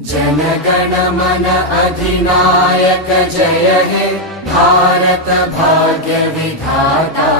जनगण मन अधिनायक जय हे भारत भाग्य विधाता।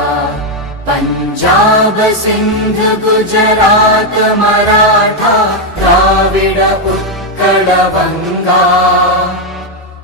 पंजाब सिंध गुजरात मराठा द्राविड उत्कल बंगा।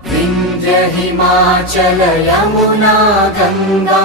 विंध्य हिमाचल यमुना गंगा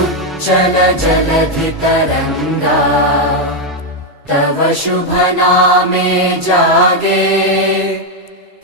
उच्चल जलधि तरंगा। तव शुभ नामे जागे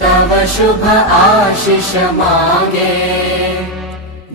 तव शुभ आशीष मागे।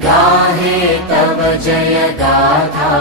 गाहे तव जय गाथा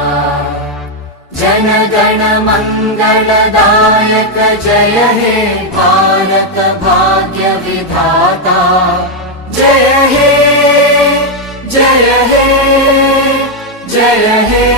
जनगण मंगलदायक जय हे भारत भाग्य विधाता। जय हे जय हे जय हे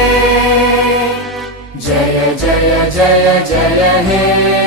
जय जय जय जय हे।